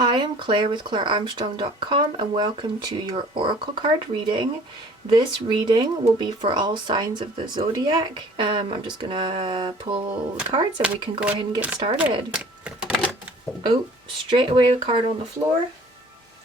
Hi, I'm Claire with clarearmstrong.com and welcome to your oracle card reading. This reading will be for all signs of the zodiac. I'm just gonna pull the cards and we can go ahead and get started. Oh, straight away the card on the floor.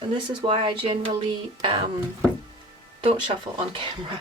And this is why I generally don't shuffle on camera.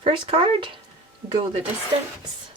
First card, go the distance.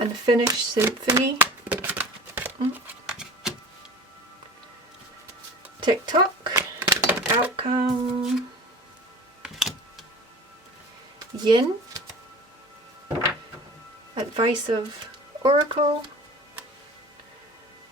Unfinished Symphony. TikTok. Outcome. Yin. Advice of Oracle.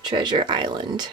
Treasure Island.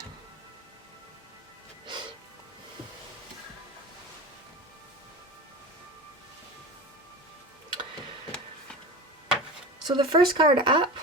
So the first card up,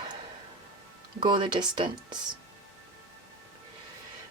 go the distance.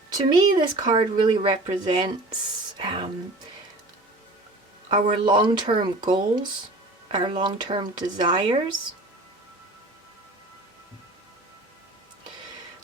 To me, this card really represents our long-term goals, our long-term desires.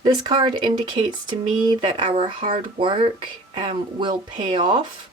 This card indicates to me that our hard work will pay off.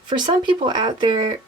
For some people out there,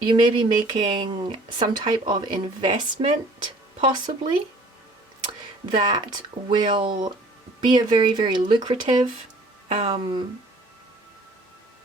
you may be making some type of investment, possibly, that will be a very, very lucrative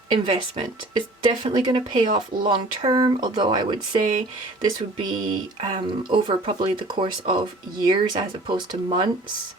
investment. It's definitely going to pay off long term, although I would say this would be over probably the course of years as opposed to months.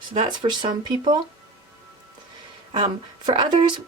So that's for some people. For others,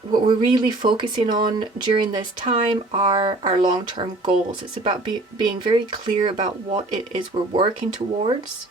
what we're really focusing on during this time are our long-term goals. It's about being very clear about what it is we're working towards.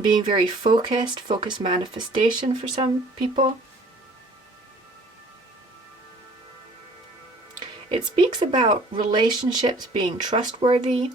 Being very focused manifestation for some people. It speaks about relationships being trustworthy.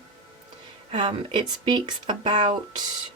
It speaks about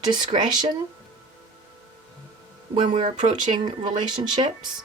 discretion when we're approaching relationships.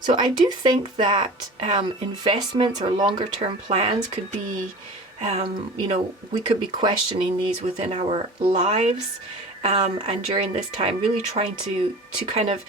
So I do think that investments or longer term plans could be, we could be questioning these within our lives, and during this time really trying to kind of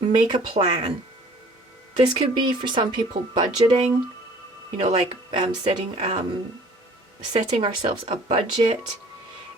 make a plan. This could be for some people budgeting, like setting ourselves a budget,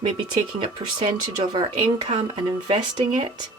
maybe taking a percentage of our income and investing it.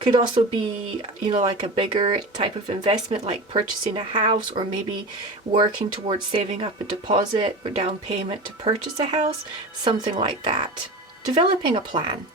Could also be, like a bigger type of investment, like purchasing a house, or maybe working towards saving up a deposit or down payment to purchase a house, something like that. Developing a plan.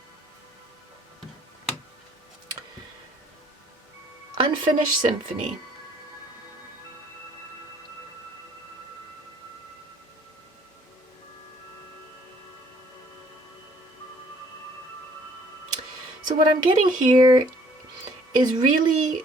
Unfinished Symphony. So what I'm getting here is really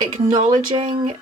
acknowledging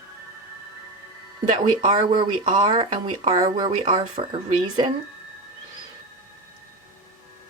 that we are where we are, and we are where we are for a reason.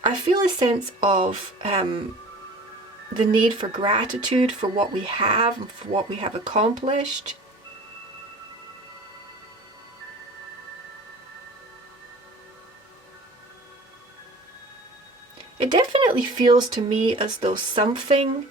I feel a sense of the need for gratitude for what we have and for what we have accomplished. It definitely feels to me as though something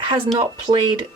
has not played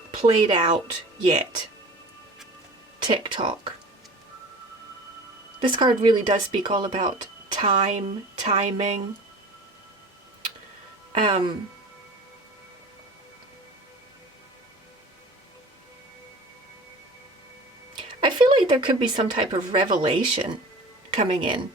out yet. TikTok. This card really does speak all about timing. I feel like there could be some type of revelation coming in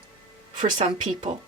for some people.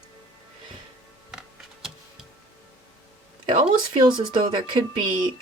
it almost feels as though there could be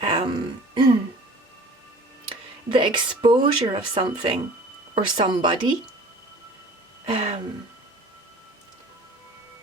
the exposure of something or somebody,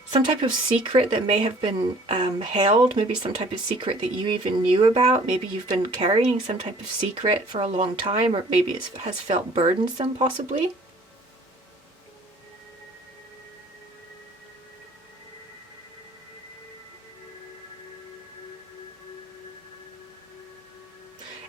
some type of secret that may have been held, maybe some type of secret that you even knew about. Maybe you've been carrying some type of secret for a long time, or maybe it has felt burdensome possibly.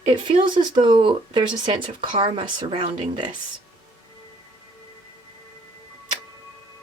It feels as though there's a sense of karma surrounding this.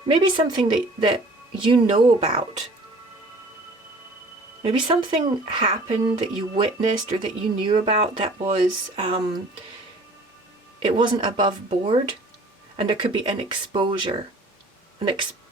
Maybe something that you know about. Maybe something happened that you witnessed or that you knew about that was, it wasn't above board, and there could be an exposure,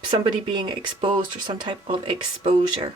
somebody being exposed or some type of exposure.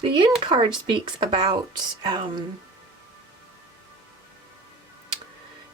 The Yin card speaks about,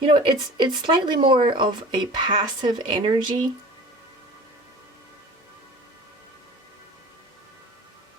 it's slightly more of a passive energy,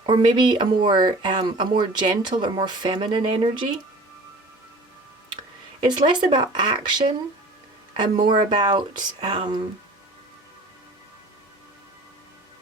or maybe a more gentle or more feminine energy. It's less about action and more about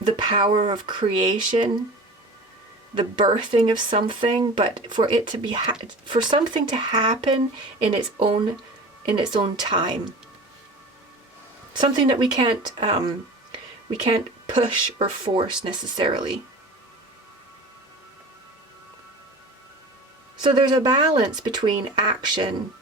the power of creation, the birthing of something, but for it to be for something to happen in its own time. Something that we can't push or force necessarily. So there's a balance between action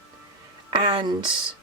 and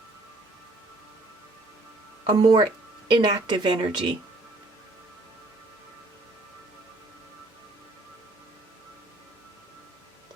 a more inactive energy.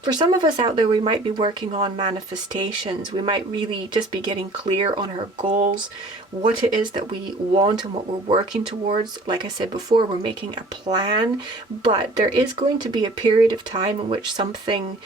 For some of us out there, we might be working on manifestations. We might really just be getting clear on our goals, what it is that we want and what we're working towards. Like I said before, we're making a plan, but there is going to be a period of time in which something,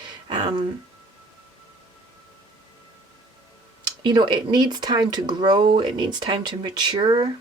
it needs time to grow, it needs time to mature.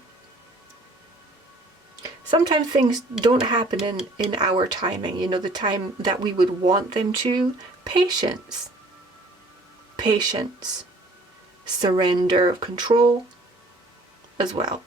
Sometimes things don't happen in our timing, the time that we would want them to. Patience. Patience. Surrender of control as well.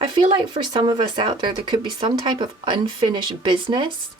I feel like for some of us out there could be some type of unfinished business.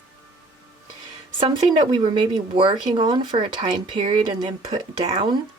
Something that we were maybe working on for a time period and then put down.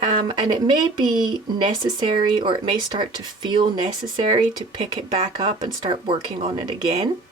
And it may be necessary, or it may start to feel necessary to pick it back up and start working on it again.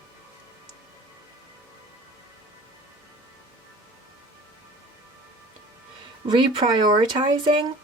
Reprioritizing.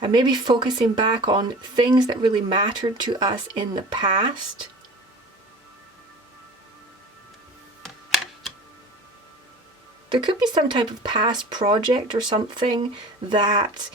And maybe focusing back on things that really mattered to us in the past. There could be some type of past project or something that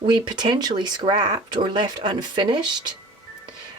we potentially scrapped or left unfinished.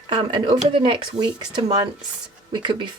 And over the next weeks to months, we could be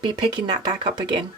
picking that back up again.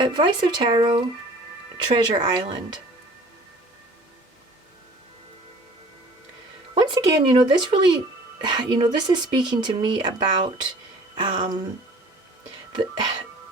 Advice of Tarot, Treasure Island. Once again, this really, this is speaking to me about the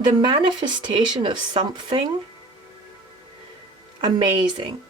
manifestation of something amazing.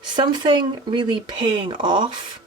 Something really paying off.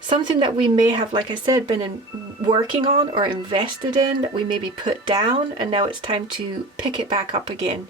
Something that we may have, like I said, been working on or invested in, that we maybe put down, and now it's time to pick it back up again.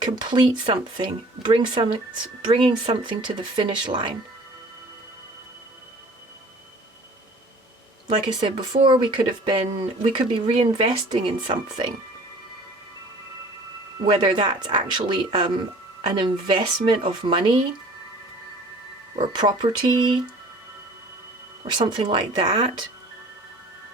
Complete something, bringing something to the finish line. Like I said before, we could be reinvesting in something. Whether that's actually an investment of money or property, or something like that.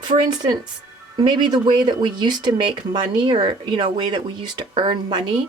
For instance, maybe the way that we used to make money, or way that we used to earn money,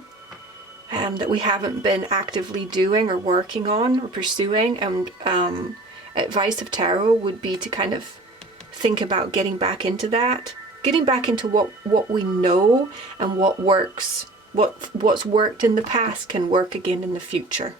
that we haven't been actively doing or working on or pursuing. And advice of tarot would be to kind of think about getting back into that, getting back into what we know, and what works, what's worked in the past can work again in the future.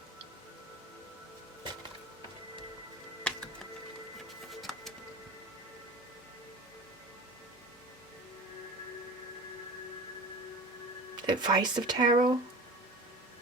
Advice of tarot,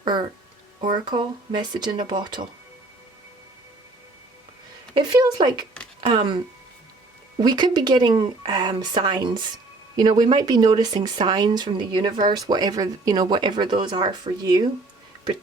or oracle, message in a bottle. It feels like we could be getting signs. We might be noticing signs from the universe, whatever those are for you. But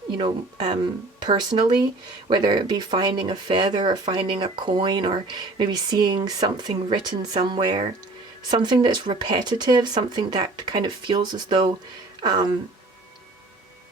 personally, whether it be finding a feather or finding a coin, or maybe seeing something written somewhere, something that's repetitive, something that kind of feels as though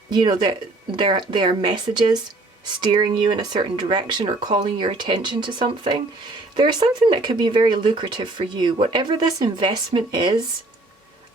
that there are messages steering you in a certain direction or calling your attention to something. There's something that could be very lucrative for you. Whatever this investment is,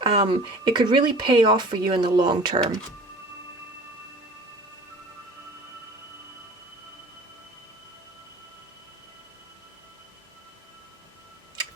it could really pay off for you in the long term.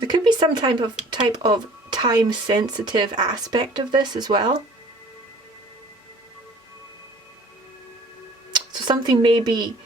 There could be some type of time-sensitive aspect of this as well. So something may be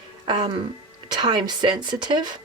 time-sensitive.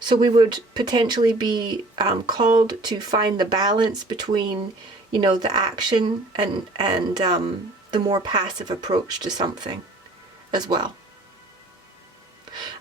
So we would potentially be called to find the balance between, the action and the more passive approach to something as well.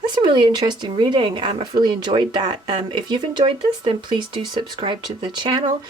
That's a really interesting reading. I've really enjoyed that. If you've enjoyed this, then please do subscribe to the channel.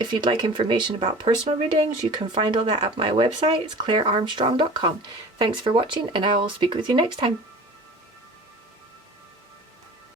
If you'd like information about personal readings, you can find all that at my website. It's clarearmstrong.com. Thanks for watching, and I will speak with you next time.